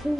Four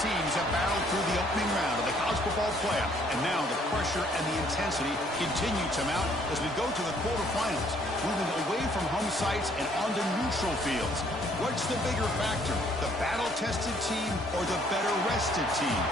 teams have battled through the opening round of the college football playoff, and now the pressure and the intensity continue to mount as we go to the quarterfinals, moving away from home sites and onto neutral fields. What's the bigger factor, the battle-tested team or the better-rested team?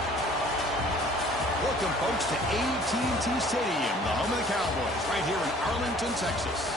Welcome, folks, to AT&T Stadium, the home of the Cowboys, right here in Arlington, Texas,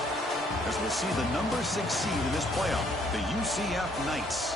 as we'll see the number 6 seed in this playoff, the UCF Knights,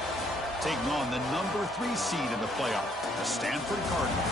taking on the number 3 seed in the playoff, the Stanford Cardinals.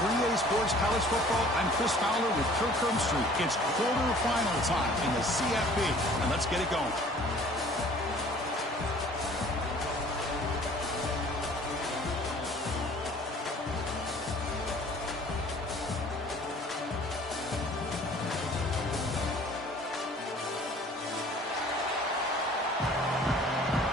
For EA Sports College Football, I'm Chris Fowler with Kirk Herbstreit. It's quarterfinal time in the CFP, and let's get it going.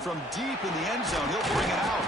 From deep in the end zone, he'll bring it out.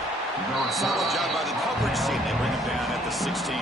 Solid job by the coverage team. They bring him down at the 16.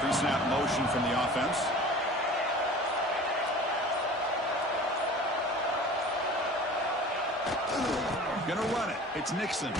Pre-snap motion from the offense. Gonna run it. It's Nixon. A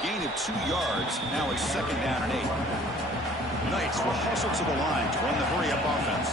gain of 2 yards. Now it's 2nd down and 8. Knights will hustle to the line to run the hurry-up offense.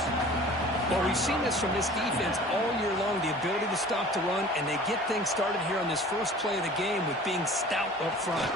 Well, we've seen this from this defense all year long, the ability to stop the run, and they get things started here on this first play of the game with being stout up front.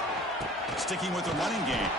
Sticking with the running game.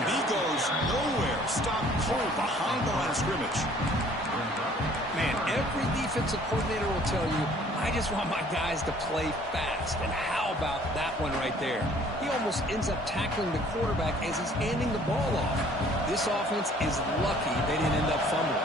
He goes nowhere. Stop cold behind the line of scrimmage. Man, every defensive coordinator will tell you, I just want my guys to play fast. And how about that one right there? He almost ends up tackling the quarterback as he's handing the ball off. This offense is lucky they didn't end up fumbling.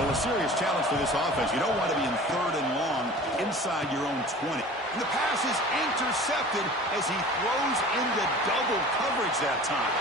Well, a serious challenge for this offense. You don't want to be in 3rd and long inside your own 20. And the pass is intercepted as he throws into double coverage that time.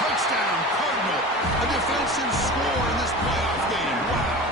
Touchdown, Cardinal. A defensive score in this playoff game. Wow.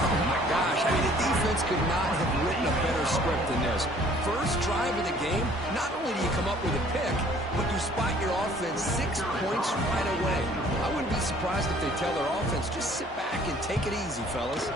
Oh, my gosh. I mean, the defense could not have written a better script than this. First drive of the game, not only do you come up with a pick, but you spot your offense 6 points right away. I wouldn't be surprised if they tell their offense, just sit back and take it easy, fellas.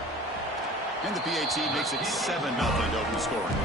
And the PAT makes it 7-0 to open scoring.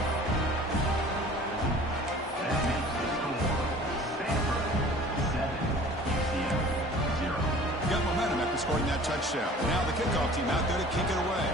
Got momentum after scoring that touchdown. Now the kickoff team out there to kick it away.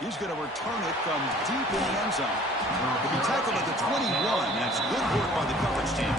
He's going to return it from deep in the end zone. If he tackled at the 21, that's good work by the coverage team.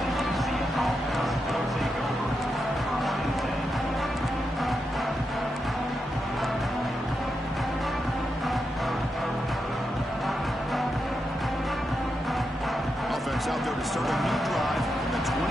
Offense out there to start a new drive from the 21.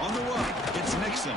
On the run, it's Nixon.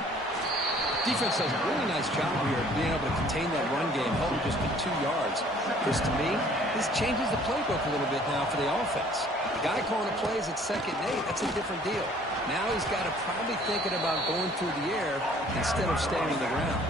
Defense does a really nice job here of being able to contain that run game, held him just to 2 yards. This, to me, this changes the playbook a little bit now for the offense. The guy calling the plays at 2nd and 8, that's a different deal. Now he's got to probably thinking about going through the air instead of staying on the ground.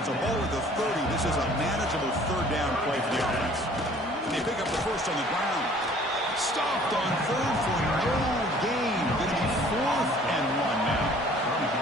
It's a ball at the 30. This is a manageable 3rd down play for the offense. And they pick up the first on the ground. Stopped on 3rd for no gain. Going to be 4th and 1 now.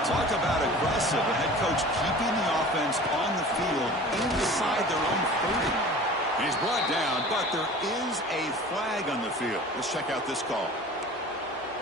Talk about aggressive. The head coach keeping the offense on the field inside their own 30. He's brought down, but there is a flag on the field. Let's check out this call.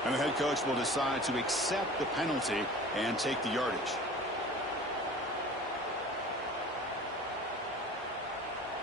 And the head coach will decide to accept the penalty and take the yardage.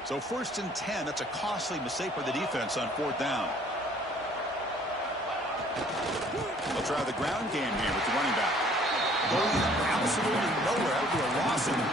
So 1st and 10, that's a costly mistake by the defense on 4th down. They'll try the ground game here with the running back. going absolutely nowhere. That would be a loss in it.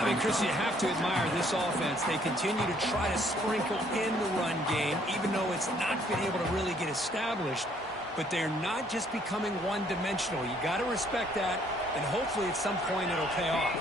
I mean, Chris, you have to admire this offense. They continue to try to sprinkle in the run game, even though it's not been able to really get established. But they're not just becoming one-dimensional. You got to respect that, and hopefully at some point it'll pay off.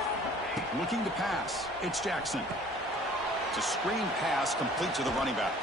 Looking to pass. It's Jackson. It's a screen pass complete to the running back.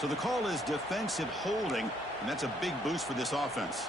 So the call is defensive holding, and that's a big boost for this offense.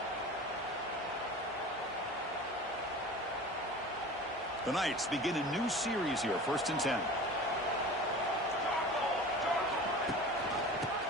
The Knights begin a new series here, 1st and 10.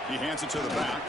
He hands it to the back.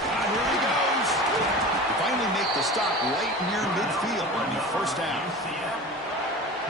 And here he goes. They finally make the stop right near midfield on the 1st down.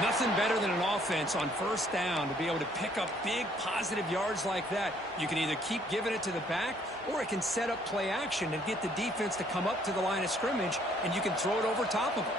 Nothing better than an offense on 1st down to be able to pick up big positive yards like that. You can either keep giving it to the back, or it can set up play action and get the defense to come up to the line of scrimmage, and you can throw it over top of them.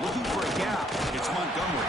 Looking for a gap. It's Montgomery.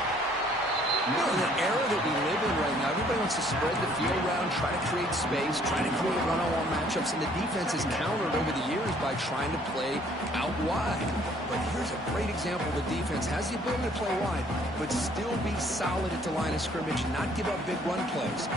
You know, in the era that we live in right now, everybody wants to spread the field around, try to create space, try to create one-on-one matchups, and the defense is countered over the years by trying to play out wide. But here's a great example. The defense has the ability to play wide, but still be solid at the line of scrimmage and not give up big run plays.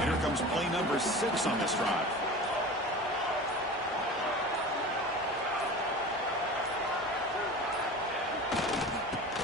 And here comes play number 6 on this drive.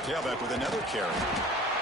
Tailback with another carry.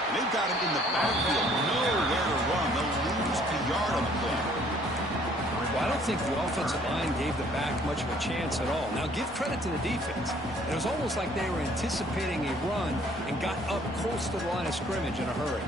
And they've got him in the backfield. Nowhere to run. They'll lose a yard on the play. Well, I don't think the offensive line gave the back much of a chance at all. Now, give credit to the defense. It was almost like they were anticipating a run and got up close to the line of scrimmage in a hurry.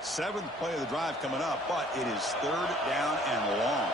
Seventh play of the drive coming up, but it is 3rd down and long.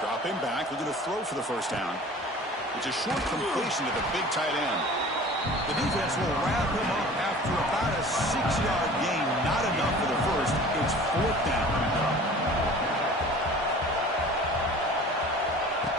Dropping back, looking to throw for the 1st down. It's a short completion to the big tight end. The defense will wrap him up after about a 6-yard gain. Not enough for the first. It's 4th down.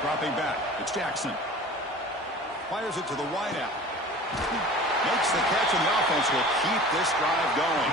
Dropping back, it's Jackson. Fires it to the wideout. Makes the catch, and the offense will keep this drive going.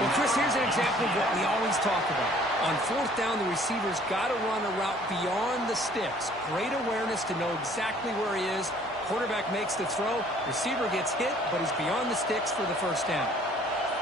Well, Chris, here's an example of what we always talk about. On 4th down, the receiver's got to run a route beyond the sticks. Great awareness to know exactly where he is. Quarterback makes the throw. Receiver gets hit, but he's beyond the sticks for the 1st down.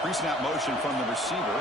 Pre-snap motion from the receiver.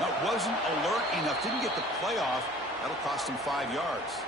That wasn't alert enough. Didn't get the play off. That'll cost him 5 yards.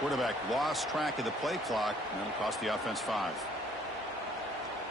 Quarterback lost track of the play clock, and that'll cost the offense 5.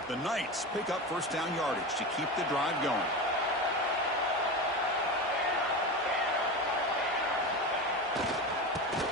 The Knights pick up 1st down yardage to keep the drive going.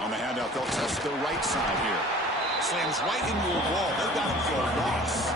On the handout, they'll test the right side here. Slams right into a wall. They've got him for a loss.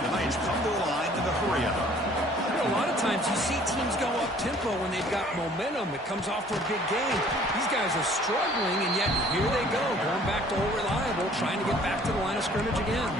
The Knights come to the line in the hurry up. You know, a lot of times you see teams go up-tempo when they've got momentum. It comes off for a big game. These guys are struggling, and yet here they go, going back to old reliable, trying to get back to the line of scrimmage again.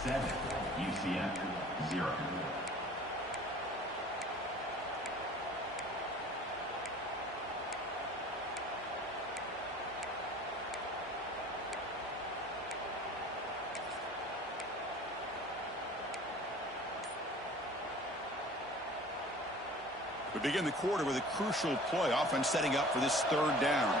We begin the quarter with a crucial play. Offense setting up for this 3rd down.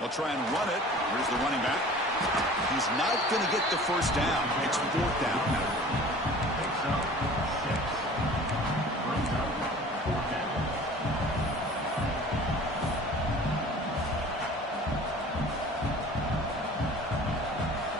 They'll try and run it. Here's the running back. He's not going to get the 1st down. It's 4th down.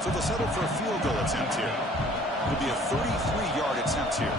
So they'll settle for a field goal attempt here. It'll be a 33-yard attempt here.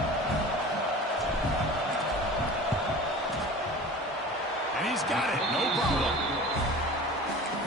And he's got it, no problem.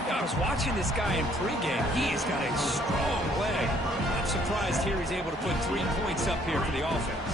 Yeah, I was watching this guy in pregame. He has got a strong leg. surprised here he's able to put 3 points up here for the offense.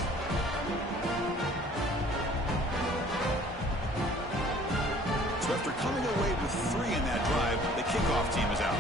So after coming away with 3 in that drive, the kickoff team is out.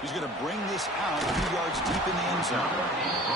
He's going to bring this out a few yards deep in the end zone.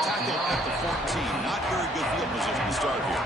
Tackle at the 14. Not very good field position to start here.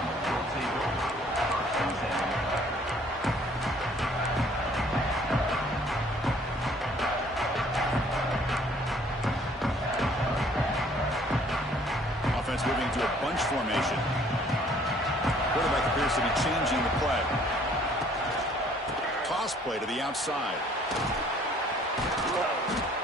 Offense moving to a bunch formation. Quarterback appears to be changing the play. Toss play to the outside.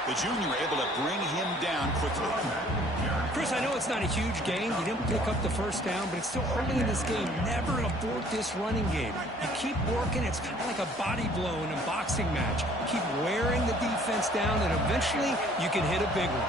The junior able to bring him down quickly. Chris, I know it's not a huge gain. You didn't pick up the first down, but it's still early in this game. Never abort this running game. You keep working. It's kind of like a body blow in a boxing match. Keep wearing the defense down, and eventually you can hit a big one.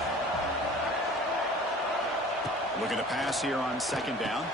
Looking to pass here on second down.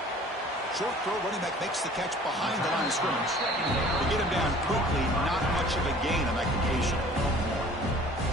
Short throw, running back makes the catch behind the line of scrimmage. To get him down quickly, not much of a gain on that completion.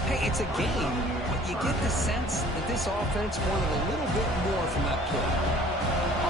Hey, it's a game, but you get the sense that this offense wanted a little bit more from that play.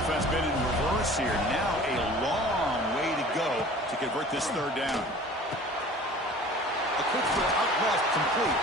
Offense been in reverse here. Now a long way to go to convert this third down. A quick throw out left, complete.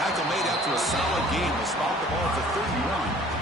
Tackle made after a solid game to spot the ball for 31.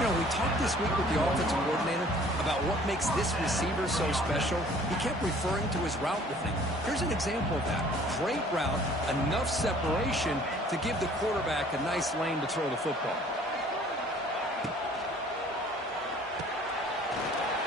You know, we talked this week with the offensive coordinator about what makes this receiver so special. He kept referring to his route running. Here's an example of that. Great route, enough separation to give the quarterback a nice lane to throw the football.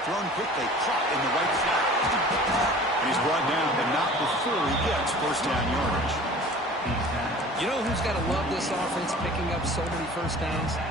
Thrown quickly, caught in the right flat. And he's brought down, but not before he gets first down yardage. You know who's got to love this offense picking up so many first downs?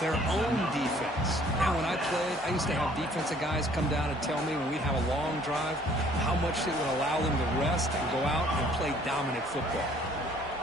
Their own defense. Now, when I played, I used to have defensive guys come down and tell me when we'd have a long drive how much it would allow them to rest and go out and play dominant football.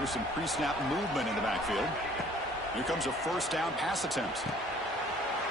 There's some pre-snap movement in the backfield. Here comes a first down pass attempt.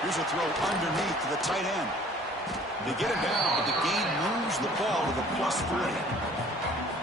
Here's a throw underneath to the tight end. They get him down, but the gain moves the ball to the +3.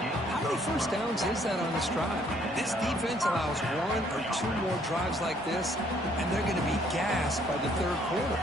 How many first downs is that on this drive? This defense allows 1 or 2 more drives like this, and they're going to be gassed by the third quarter.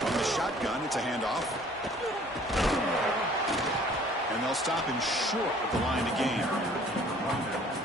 From the shotgun, it's a handoff. And they'll stop him short of the line to gain.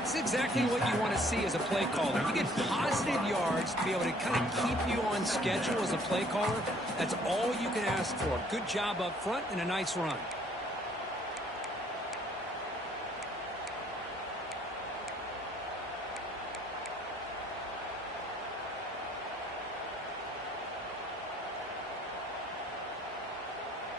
It's exactly what you want to see as a play caller. You get positive yards to be able to kind of keep you on schedule as a play caller. That's all you can ask for. Good job up front and a nice run.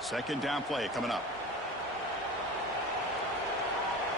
Second down play coming up.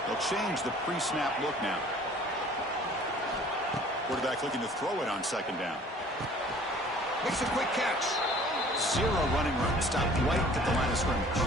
They'll change the pre-snap look now. Quarterback looking to throw it on second down. Makes a quick catch. 0 running room. Stopped right at the line of scrimmage.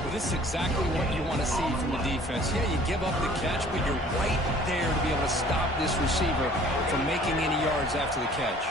Well, this is exactly what you want to see from the defense. Yeah, you give up the catch, but you're right there to be able to stop this receiver from making any yards after the catch.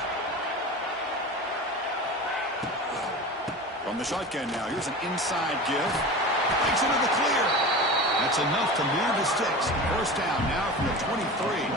From the shotgun now, here's an inside give. Breaks into the clear. That's enough to move the sticks. First down now from the 23.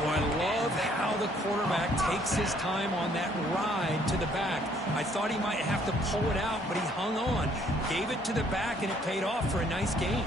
Well, I love how the quarterback takes his time on that ride to the back. I thought he might have to pull it out, but he hung on. Gave it to the back, and it paid off for a nice gain.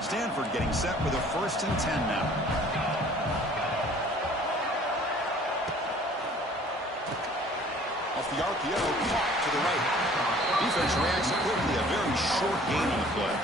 Stanford getting set with a 1st and 10 now. Off the RPO, caught to the right. Defense reacts quickly, a very short gain on the play.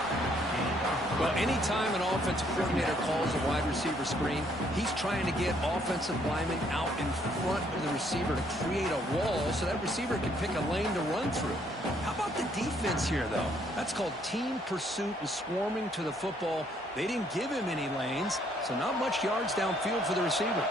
Well, anytime an offensive coordinator calls a wide receiver screen, he's trying to get offensive linemen out in front of the receiver to create a wall so that receiver can pick a lane to run through. How about the defense here, though? That's called team pursuit and swarming to the football. They didn't give him any lanes, so not much yards downfield for the receiver.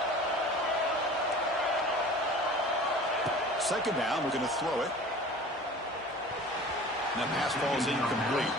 Second down, we're going to throw it. And that pass falls incomplete.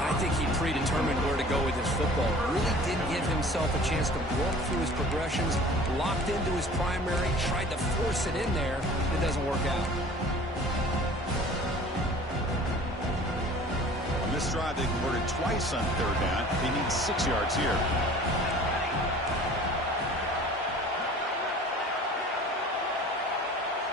I think he predetermined where to go with his football. Really didn't give himself a chance to work through his progressions. Locked into his primary, tried to force it in there. It doesn't work out. this drive, they converted twice on third down. They need 6 yards here.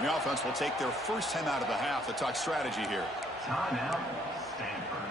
The offense will take their first time out of the half to talk strategy here. Timeout, Stanford.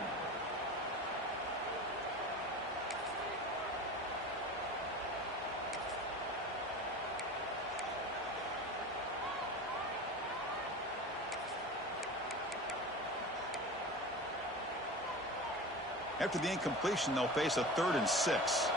After the incompletion, they'll face a 3rd and 6.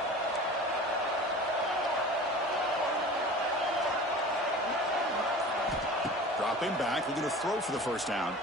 Dropping back, looking to throw for the first down.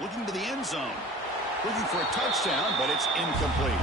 Looking to the end zone. Looking for a touchdown, but it's incomplete.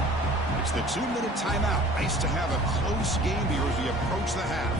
It's the 2-minute timeout. Nice to have a close game here as we approach the half.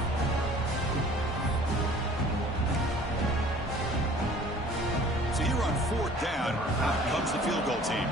So here on 4th down, out comes the field goal team.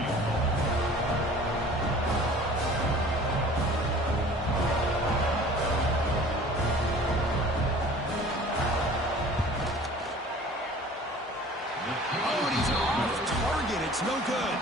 It's no good.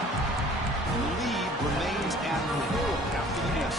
The lead remains at 4 after the miss.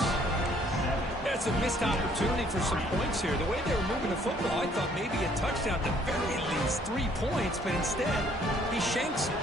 That's a missed opportunity for some points here. The way they were moving the football, I thought maybe a touchdown, at the very least 3 points, but instead, he shanks it.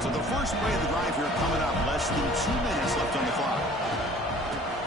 So the first play of the drive here coming up. Less than 2 minutes left on the clock.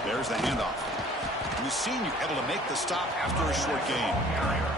There's the handoff. The senior able to make the stop after a short gain.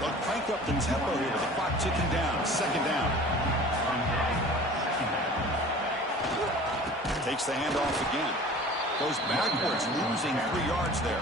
They'll crank up the tempo here with the clock ticking down. 2nd down. Takes the handoff again. Goes backwards, losing 3 yards there.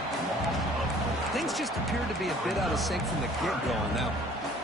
Things just appeared to be a bit out of sync from the get-go. Now,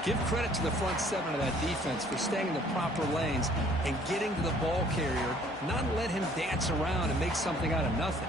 give credit to the front 7 of that defense for staying in the proper lanes and getting to the ball carrier, not let him dance around and make something out of nothing.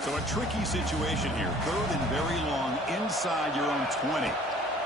So a tricky situation here. 3rd and very long inside your own 20.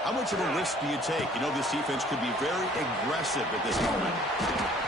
How much of a risk do you take? You know, this defense could be very aggressive at this moment.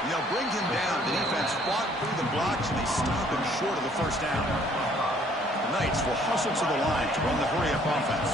You know, bring him down. The defense fought through the blocks, and they stop him short of the first down. The Knights will hustle to the line to run the hurry-up offense.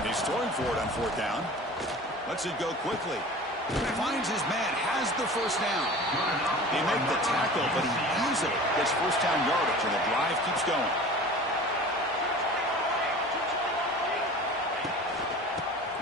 And he's throwing for it on 4th down. Lets it go quickly. Finds his man, has the first down. They make the tackle, but he easily gets first down yardage, and the drive keeps going.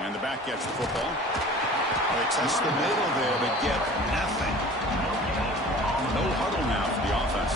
And the back gets the football. They test the middle there, but get nothing. No huddle now for the offense.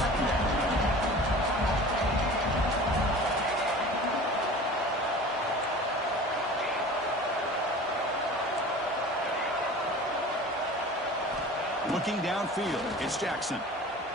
Looking downfield, it's Jackson.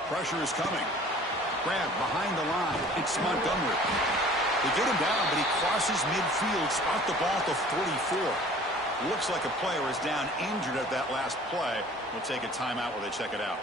Pressure is coming. Grab behind the line. It's Montgomery. They get him down, but he crosses midfield, spot the ball at the 44. Looks like a player is down injured at that last play. We'll take a timeout while they check it out.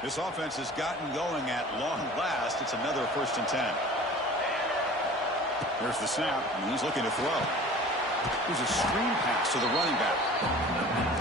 This offense has gotten going at long last. It's another 1st and 10. There's the snap, and he's looking to throw. There's a screen pass to the running back.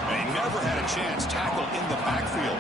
And he never had a chance. Tackle in the backfield.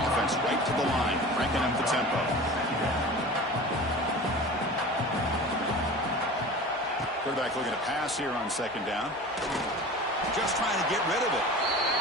Offense right to the line, cranking up the tempo. Quarterback looking to pass here on 2nd down. Just trying to get rid of it.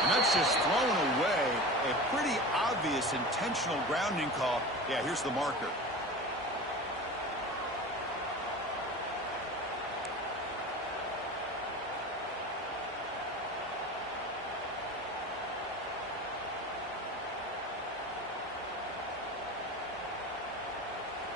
And that's just thrown away. A pretty obvious intentional grounding call. Yeah, here's the marker.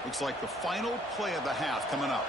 Looks like the final play of the half coming up.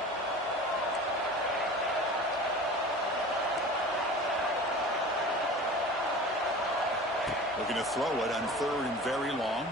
Looking to throw it on 3rd and very long.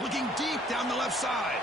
Looking deep down the left side.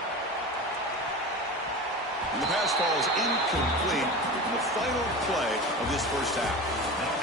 And the pass falls incomplete in the final play of this first half.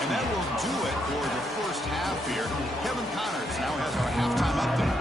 And that will do it for the first half here. Kevin Connors now has our halftime update.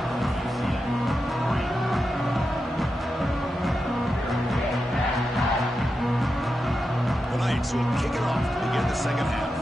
The Knights will kick it off to begin the second half.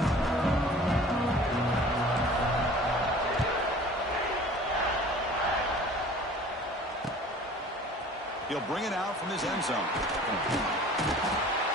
He'll bring it out from his end zone.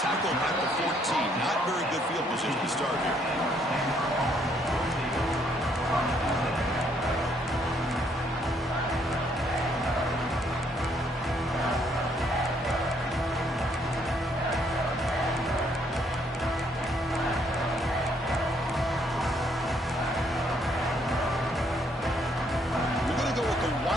Tackle at the 14. Not very good field position to start here.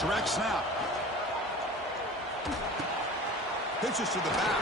Direct snap. Pitches to the back.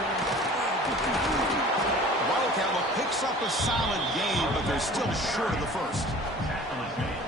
Wildcat picks up a solid gain, but they're still short of the first.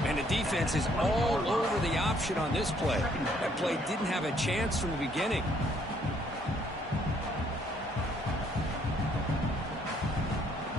And the defense is all over the option on this play. That play didn't have a chance from the beginning.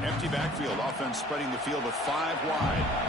Empty backfield. Offense spreading the field with 5 wide.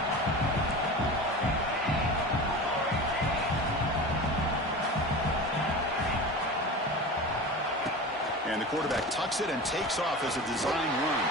And the quarterback tucks it and takes off as a design run.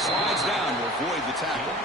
Slides down to avoid the tackle.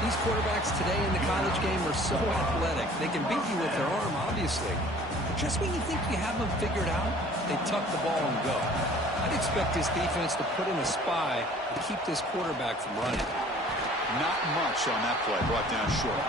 These quarterbacks today in the college game are so athletic. They can beat you with their arm, obviously. But just when you think you have them figured out, they tuck the ball and go. I'd expect this defense to put in a spy and keep this quarterback from running. Not much on that play. Brought down short.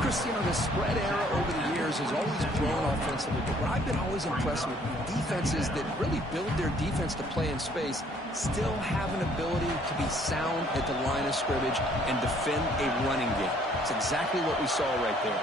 Cristiano, the spread era over the years has always grown offensively, but what I've been always impressed with defenses that really build their defense to play in space still have an ability to be sound at the line of scrimmage and defend a running game. It's exactly what we saw right there.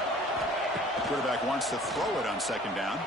The quarterback wants to throw it on second down.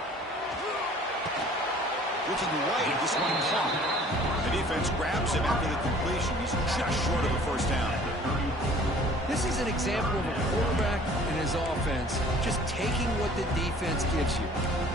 Looking right, this one caught. The defense grabs him after the completion. He's just short of a first down. This is an example of a quarterback and his offense just taking what the defense gives you.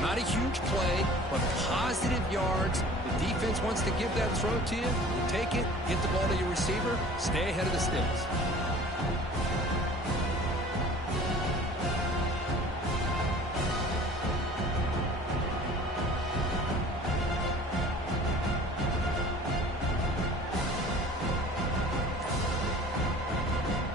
Not a huge play, but positive yards. The defense wants to give that throw to you. You take it, get the ball to your receiver, stay ahead of the sticks.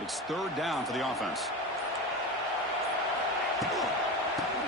It's third down for the offense.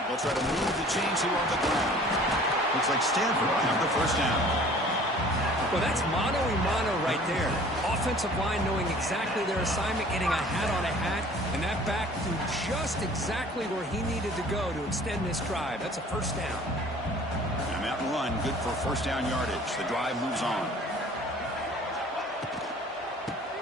They'll try to move the chains here on the ground. Looks like Stanford will have the first down. Well, that's mano-a-mano right there. Offensive line knowing exactly their assignment, getting a hat on a hat, and that back threw just exactly where he needed to go to extend this drive. That's a first down. And that run, good for first down yardage. The drive moves on.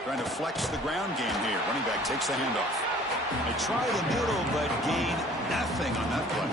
Trying to flex the ground game here. Running back takes the handoff. They try the middle, but gain nothing on that play.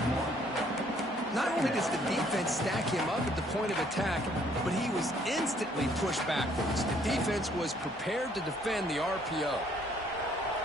Not only does the defense stack him up at the point of attack, but he was instantly pushed backwards. The defense was prepared to defend the RPO.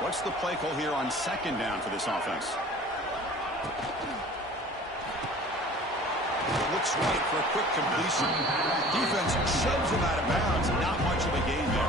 What's the play call here on second down for this offense? Looks right for a quick completion. Defense shoves him out of bounds. Not much of a gain there.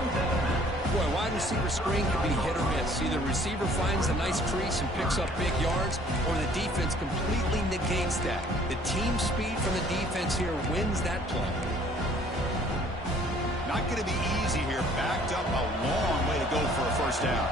Boy, wide receiver screen can be hit or miss. Either receiver finds a nice crease and picks up big yards, or the defense completely negates that. The team speed from the defense here wins that play. Not going to be easy here. Backed up a long way to go for a first down.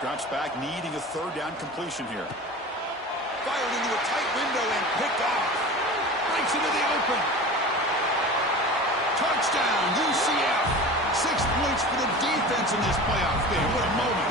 Drops back, needing a third down completion here. Fired into a tight window and picked off. Breaks into the open. Touchdown, UCF. 6 points for the defense in this playoff game. What a moment.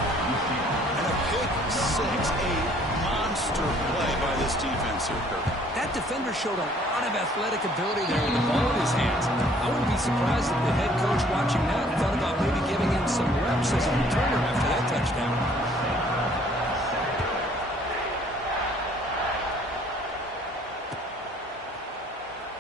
And a pick six, a monster play by this defense here, Kirk. That defender showed a lot of athletic ability there with the ball in his hands. I wouldn't be surprised if the head coach watching that thought about maybe giving him some reps as a returner after that touchdown.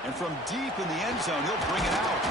And from deep in the end zone, he'll bring it out.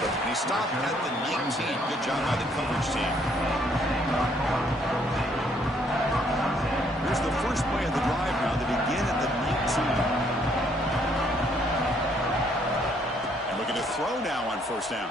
And he stopped at the 19. Good job by the coverage team. Here's the first play of the drive now. They begin at the 19. And look at a throw now on first down.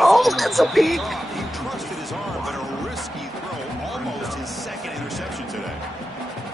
Oh, that's a beat. He trusted his arm, but a risky throw. Almost his second interception today.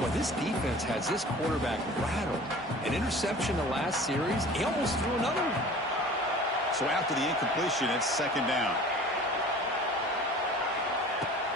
Well, this defense has this quarterback rattled. An interception the last series, he almost threw another one. So after the incompletion, it's second down.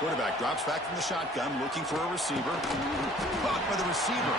Quarterback drops back from the shotgun, looking for a receiver. Caught by the receiver.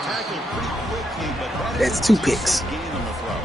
Tackled pretty quickly, but that's 2 picks. Gain on the throw.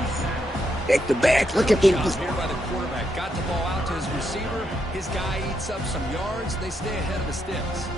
Back to back. Look at Good this. job here by the quarterback. Got the ball out to his receiver. His guy eats up some yards. They stay ahead of the sticks.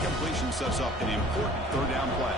Completion sets up an important third down play.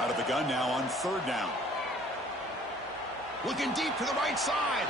Out of the gun now on third down. Looking deep to the right side.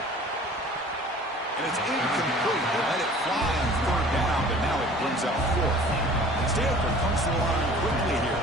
And it's incomplete. They let it fly on third down, but now it brings up fourth. Stanford comes to the line quickly here.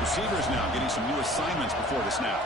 Receivers now getting some new assignments before the snap.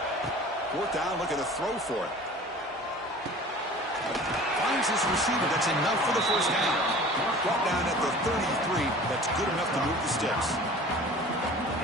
Fourth down, looking to throw for it. Finds his receiver. That's enough for the first down. Brought down at the 33. That's good enough to move the sticks.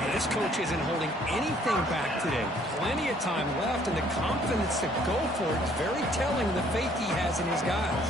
And this coach isn't holding anything back today. Plenty of time left, and the confidence to go for it is very telling of the faith he has in his guys.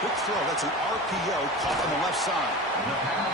Quick throw. That's an RPO caught on the left side.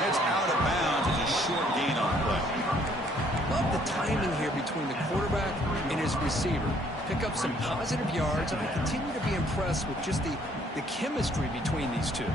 It's out of bounds. It's a short gain on play. Love the timing here between the quarterback and his receiver. Pick up some positive yards, and I continue to be impressed with just the chemistry between these two.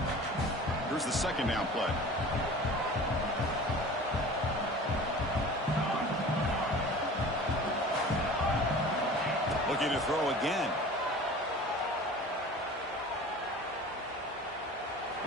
Here's the second down play. Looking to throw again.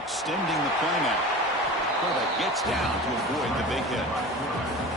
Extending the play now. Quarterback gets down to avoid the big hit.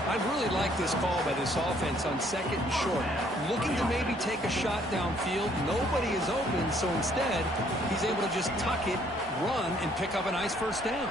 I really like this call by this offense on second and short. Looking to maybe take a shot downfield. Nobody is open, so instead, he's able to just tuck it, run, and pick up a nice first down.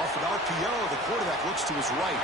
Off an RPO, the quarterback looks to his right.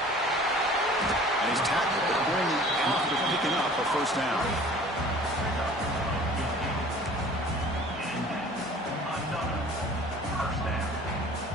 And he's tackled, but only after picking up a first down.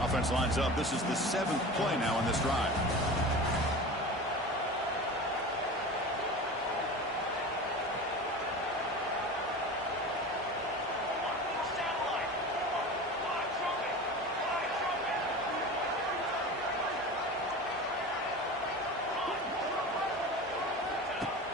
Offense lines up. This is the 7th play now in this drive.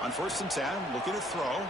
On 1st and 10, looking to throw.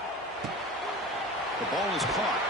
The ball is caught.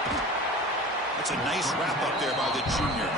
That's a nice wrap up there by the junior.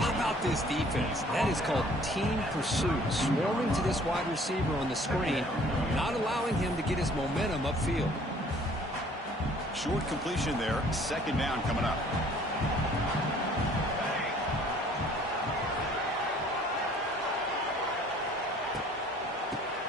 How about this defense? That is called team pursuit. Swarming to this wide receiver on the screen, not allowing him to get his momentum upfield. Short completion there. Second down coming up.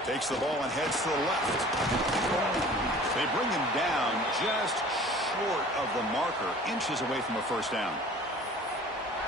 Takes the ball and heads to the left. They bring him down just short of the marker, inches away from a first down.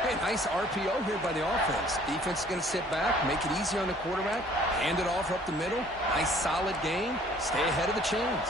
Hey, nice RPO here by the offense. Defense is going to sit back, make it easy on the quarterback, hand it off up the middle. Nice solid game. Stay ahead of the chains.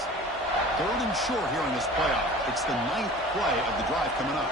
Third and short here in this playoff. It's the 9th play of the drive coming up.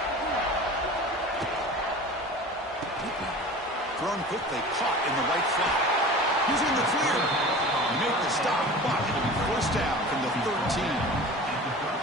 Thrown quickly, caught in the right flat. He's in the clear. Make the stop, but it'll be first down from the 13.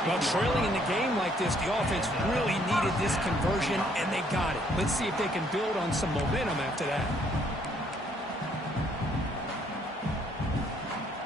Well, trailing in the game like this, the offense really needed this conversion, and they got it. Let's see if they can build on some momentum after that.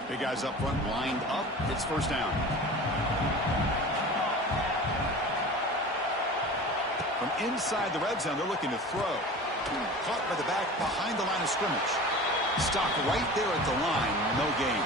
Big guys up front, lined up. It's first down. From inside the red zone, they're looking to throw. Caught by the back behind the line of scrimmage. Stopped right there at the line. No gain.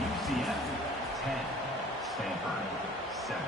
UCF 10, Stanford 7.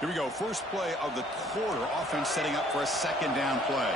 Here we go. First play of the quarter. Offense setting up for a second down play.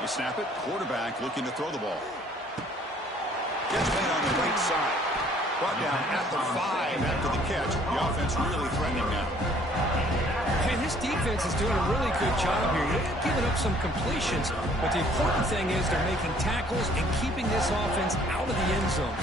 You snap it. Quarterback looking to throw the ball. Gets made on the right side. Brought down at the 5 after the catch. The offense really threatening now. And This defense is doing a really good job here. They're giving up some completions, but the important thing is they're making tackles and keeping this offense out of the end zone.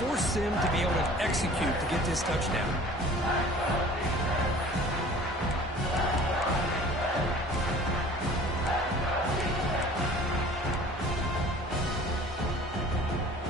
Force them to be able to execute to get this touchdown.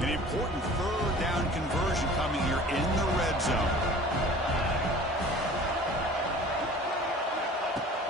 An important third down conversion coming here in the red zone.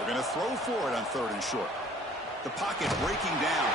We're going to throw for it on 3rd and short. The pocket breaking down.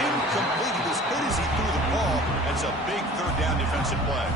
Incomplete. He was hit as he threw the ball. That's a big third down defensive play.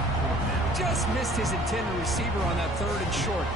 Just missed his intended receiver on that 3rd and short.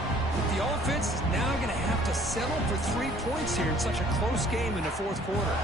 The offense is now going to have to settle for 3 points here in such a close game in the 4th quarter.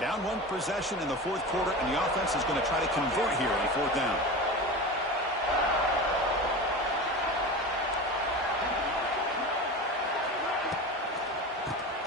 Down 1 possession in the 4th quarter, and the offense is going to try to convert here on 4th down.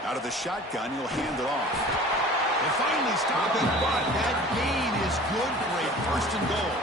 Out of the shotgun, he'll hand it off. They finally stop it, but that gain is good for a 1st and goal.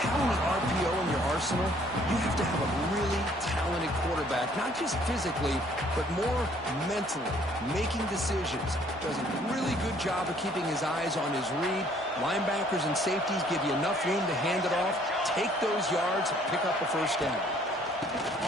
Having the RPO in your arsenal, you have to have a really talented quarterback, not just physically, but more mentally, making decisions. Does a really good job of keeping his eyes on his read. Linebackers and safeties give you enough room to hand it off, take those yards, and pick up a 1st down.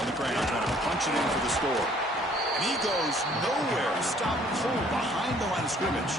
On the ground, trying to punch it in for the score. And he goes nowhere. Stop cold behind the line of scrimmage.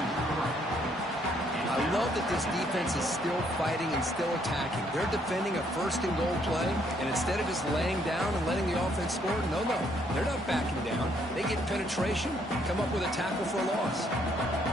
I love that this defense is still fighting and still attacking. They're defending a 1st and goal play, and instead of just laying down and letting the offense score, no, they're not backing down. They get penetration, come up with a tackle for a loss.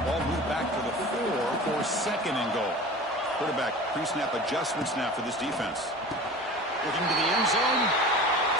Ball moved back to the 4 for 2nd and goal. Quarterback pre-snap adjustments now for this defense. Looking to the end zone.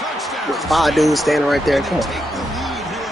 Touchdown. With 5 dudes standing right there, come on.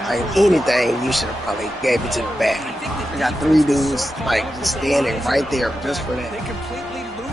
Like, anything, you should have probably gave it to the back. I got 3 dudes, like, standing right there just for that.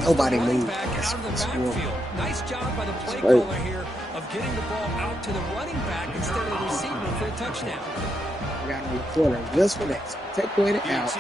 Nobody moved. Nice job by the play caller here of getting the ball out to the running back instead of the receiver for a touchdown. I got on the corner just for that. So take away the out.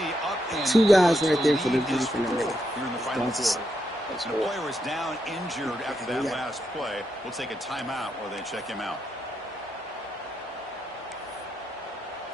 2 guys right there for the deep in the middle. Here in the final quarter. And the player was down injured after that last play. We'll take a timeout while they check him out.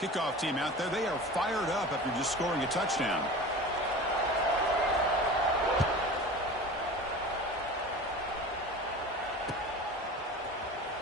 Kickoff team out there. They are fired up after just scoring a touchdown.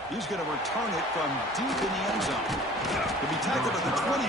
He's going to return it from deep in the end zone. To be tackled at the 21.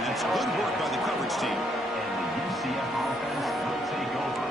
That's good work by the coverage team. And the UCF offense will take over.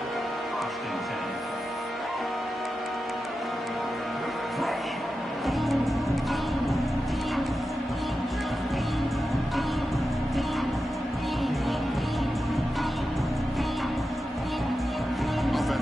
1st and 10.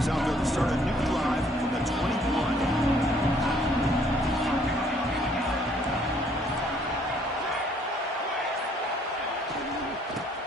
Out there to start a new drive from the 21.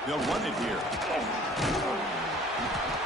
They'll run it here.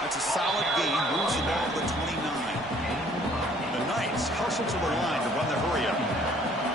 That's a solid gain. Moves the ball to the 29. The Knights hustle to the line to run the hurry-up.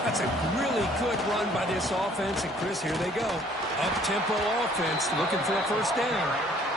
That's a really good run by this offense. And, Chris, here they go. Up-tempo offense looking for a 1st down.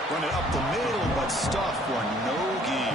Run it up the middle, but stuffed for no gain.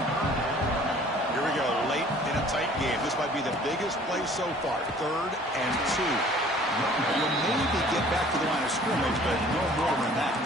Here we go, late in a tight game. This might be the biggest play so far. 3rd and 2. You'll maybe get back to the line of scrimmage, but no more than that.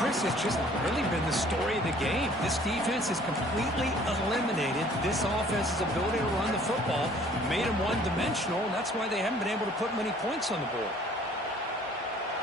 Chris, it's just really been the story of the game. This defense has completely eliminated this offense's ability to run the football, made them one-dimensional, and that's why they haven't been able to put many points on the board.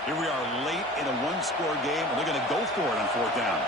Here we are late in a 1-score game, and they're going to go for it on 4th down.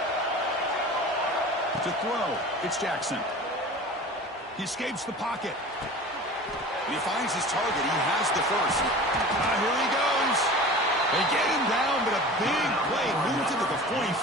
To throw, it's Jackson. He escapes the pocket. He finds his target. He has the 1st. Here he goes. They get him down, but a big play moves into the 45.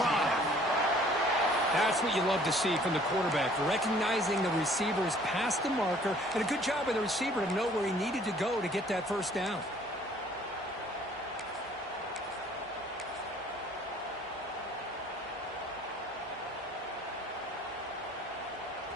That's what you love to see from the quarterback, recognizing the receivers past the marker, and a good job by the receiver to know where he needed to go to get that 1st down.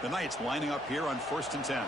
The Knights lining up here on 1st and 10.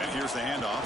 And And here's the handoff.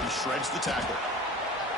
He shreds the tackle.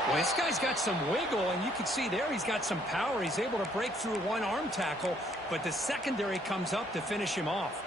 Well, this guy's got some wiggle, and you can see there he's got some power. He's able to break through one arm tackle, but the secondary comes up to finish him off.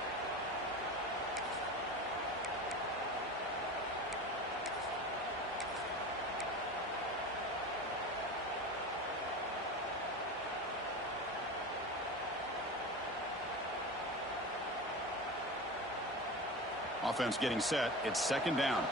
Offense getting set. It's second down.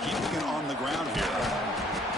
Keeping it on the ground here.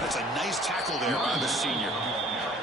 That's a nice tackle there by the senior.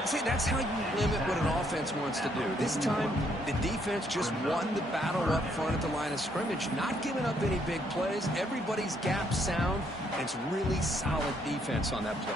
See, that's how you limit what an offense wants to do. This time, the defense just won the battle up front at the line of scrimmage, not giving up any big plays. Everybody's gap sound, and it's really solid defense on that play.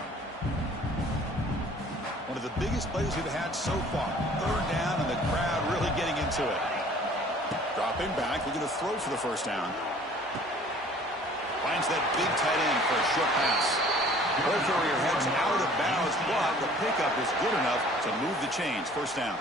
One of the biggest plays we've had so far. Third down, and the crowd really getting into it. Dropping back, looking to throw for the first down. Finds that big tight end for a short pass. Ball carrier heads out of bounds, but the pickup is good enough to move the chains. First down.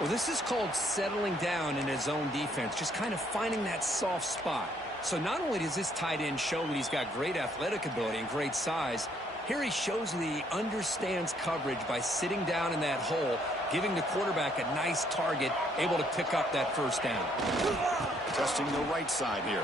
Well, this is called settling down in his zone defense, just kind of finding that soft spot. So not only does this tight end show that he's got great athletic ability and great size, here he shows that he understands coverage by sitting down in that hole, giving the quarterback a nice target, able to pick up that first down. Testing the right side here.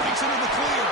Takes it in the clear.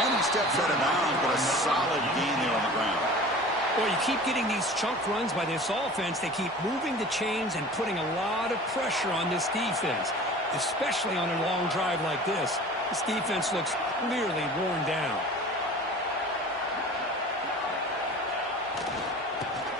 And he steps out of bounds, but a solid gain there on the ground. Well, you keep getting these chunk runs by this offense. They keep moving the chains and putting a lot of pressure on this defense, especially on a long drive like this. This defense looks clearly worn down.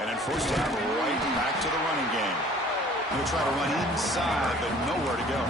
And then first down, right back to the running game. Going to try to run inside, but nowhere to go.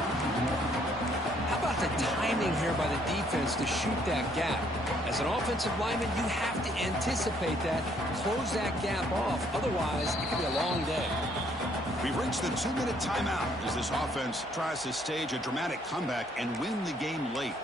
How about the timing here by the defense to shoot that gap? As an offensive lineman, you have to anticipate that, close that gap off. Otherwise, it could be a long day. We've reached the 2-minute timeout as this offense tries to stage a dramatic comeback and win the game late.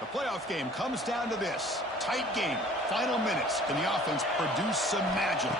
The playoff game comes down to this. Tight game. Final minutes. Can the offense produce some magic?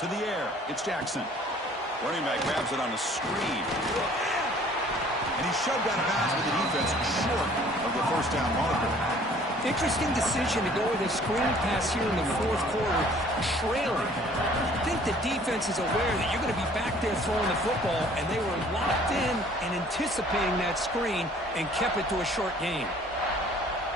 To the air. It's Jackson. Running back grabs it on the screen. And he's shoved out of bounds with the defense short of the first down marker. Interesting decision to go with a screen pass here in the fourth quarter, trailing. I think the defense is aware that you're going to be back there throwing the football, and they were locked in and anticipating that screen and kept it to a short gain.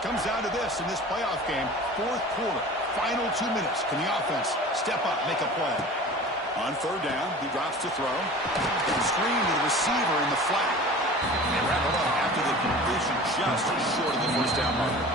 Comes down to this in this playoff game. Fourth quarter, final 2 minutes. Can the offense step up, make a play? On third down, he drops to throw. Screen to the receiver in the flat. And wrap it up after the completion just short of the first down marker.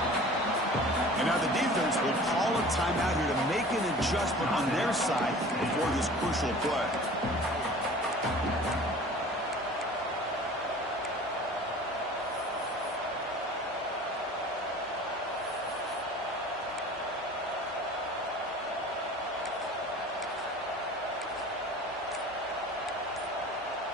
And now the defense will call a timeout here to make an adjustment on their side before this crucial play.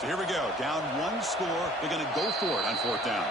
So here we go. Down one score. They're going to go for it on fourth down.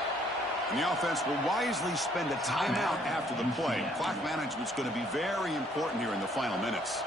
And the offense will wisely spend a timeout after the play. Clock management's going to be very important here in the final minutes.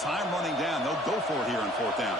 Time running down. They'll go for it here on fourth down.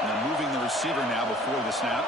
And they're moving the receiver now before the snap.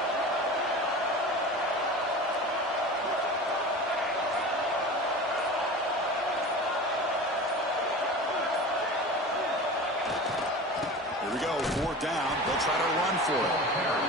Here we go, fourth down. They'll try to run for it.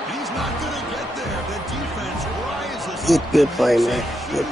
And he's not going to get there. The defense rises. Good play, man. Good.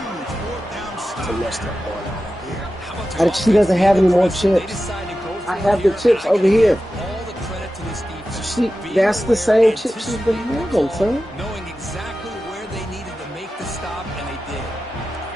To mess that ball up. She doesn't have any more chips. I have the chips over here. All the credit to this defense. That's the same chip she's been having, son. Knowing exactly where they needed to make the stop, and they did.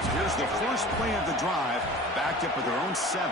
So here's the first play of the drive, backed up with their own 7.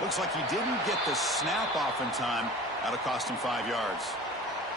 Looks like he didn't get the snap off in time. That'll cost him 5 yards.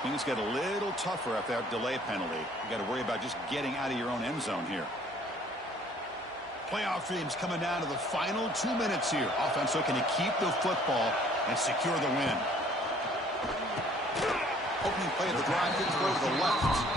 Things get a little tougher after that delay penalty. You got to worry about just getting out of your own end zone here. Playoff dreams coming down to the final 2 minutes here. Offense looking to keep the football and secure the win. Opening play of the drive, gets go to the left.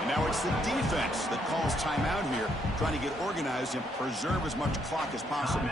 And now it's the defense that calls timeout here, trying to get organized and preserve as much clock as possible.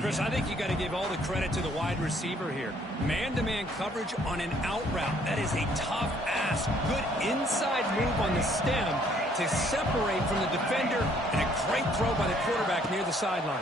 Chris, I think you got to give all the credit to the wide receiver here. Man-to-man coverage on an out route. That is a tough ask. Good inside move on the stem to separate from the defender, and a great throw by the quarterback near the sideline.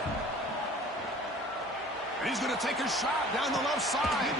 And he's going to take a shot down the left side.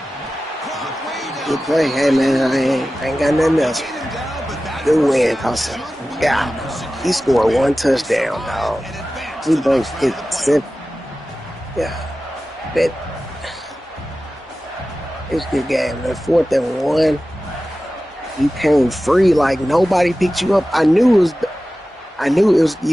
Clock way down. Good play. Hey, man, I ain't got nothing else. Good win, cause he scored 1 touchdown, dog. We both hit 7. Yeah, but it was a good game. The 4th and 1, you came free like nobody picked you up. I knew you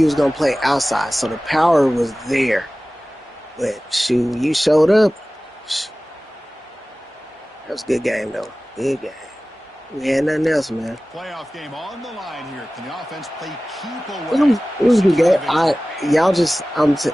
was gonna play outside, so the power was there. But shoot, you showed up. That was a good game, though. Good game. We had nothing else, man. Playoff game on the line here. Can the offense play keep away? It was a good game. Y'all just,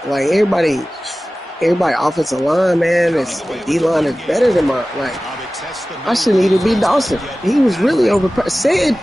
like everybody offensive line, man, D-line is better than my, like, I shouldn't even be Dawson. He was really overpressed. Said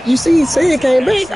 came back.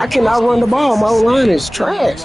I cannot run the ball. My line is trash.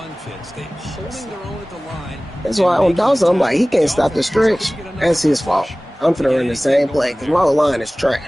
That's why on Dawson, I'm like, he can't stop the stretch. That's his fault. I'm finna run the same play because my line is trash.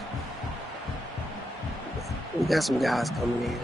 We got some guys coming in.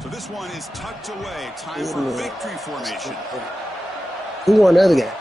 So this one is tucked away. Time for victory formation. Who won the other game?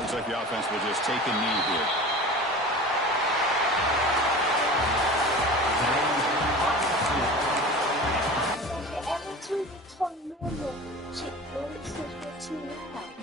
Looks like the offense will just take a knee here.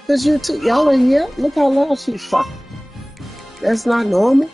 Because y'all are here. Look how loud she's fucking. That's not normal.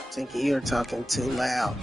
I think you're talking too loud.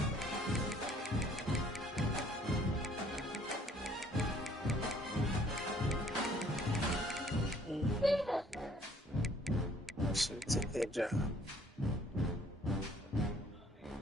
Should have took that job.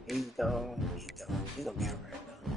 He's gone. He's gonna be alright now.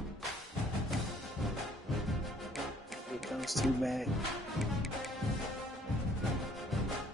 Here comes two back.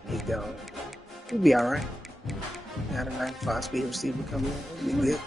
He's gone. He'll be alright. Got a 95 speed receiver coming in. We'll be good.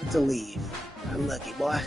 Have to leave. I'm lucky, boy.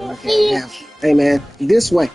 Okay, now. Hey, man, this way.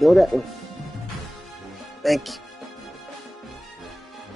Go that way. Thank you.